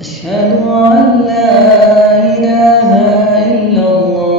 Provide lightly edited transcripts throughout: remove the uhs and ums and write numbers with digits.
أشهد أن لا إله إلا الله.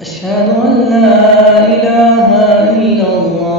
أشهد أن لا إله إلا الله.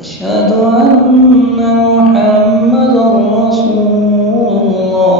أشهد أن محمدًا رسول الله.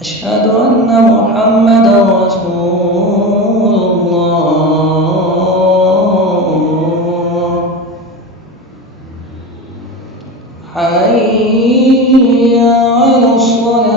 أشهد أن محمدًا رسول الله. حي على الصلاة.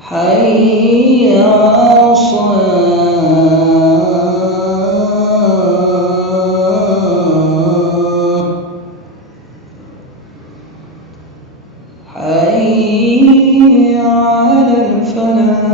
حي على الصلاة. حي على الفلاح.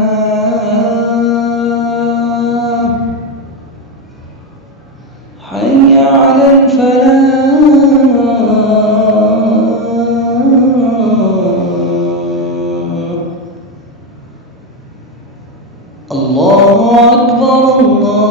حي على الفلاح. الله أكبر الله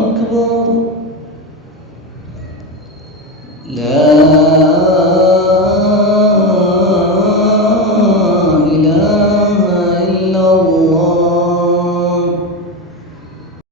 أكبر. لا